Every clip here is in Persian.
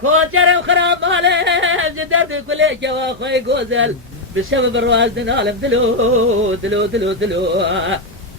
كوجر وخراب ماله جدرت كل جوا خوي جوزل بسبب الراس دنالم دلو دلو دلو دلو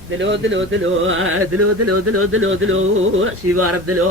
دلو دلو دلو دلو دلو دلو دلو دلو شبارب دلو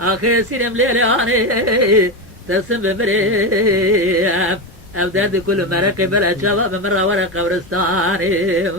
آخر سينم ليلاني تسم بمريم أبداد كل مرق بلا شباب مرة ورا قبرستاني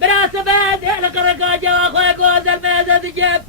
براس بعد القرقا جوا خوي جوز الميزة جيب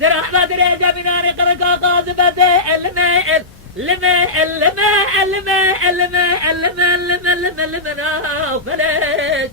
زرع بدري جبناني قرقا قاذبة الماء الماء الماء الماء الماء الماء الماء الماء فلت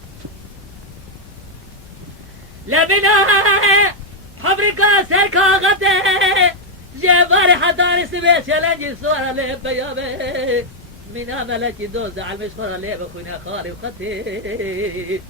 لبنا حبركا سركا غته جبار حضاري سبيش لنجي صورة لب يابي من عملك دوز على المشخورة لب خونا خاري وختي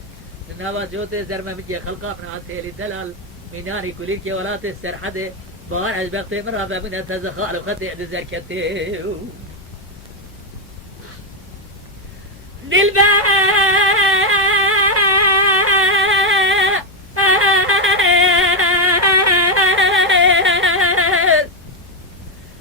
نوا جوتي زرمة مجي خلقا من عسيلي دلال مناني كليك ولات السرحدة بار عجبقتي من رابع من التزخال وختي عند زركتي للباء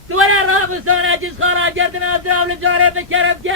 تولى الراب سونا جس خراجتنا دراب لجاري بكرم جي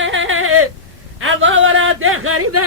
أبا ولا تخريبه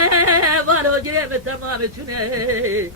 والو جريب تمام تشني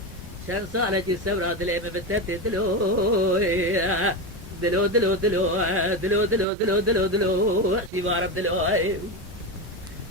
شن صالة السبرة دليم بتتي دلو دلو دلو دلو دلو دلو دلو دلو دلو شبارب دلو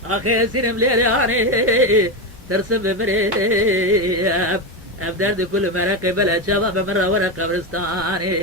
آخر سينم ليلاني ترسم بمريب أبداد كل مرق بلا شباب مرة ورا قبرستاني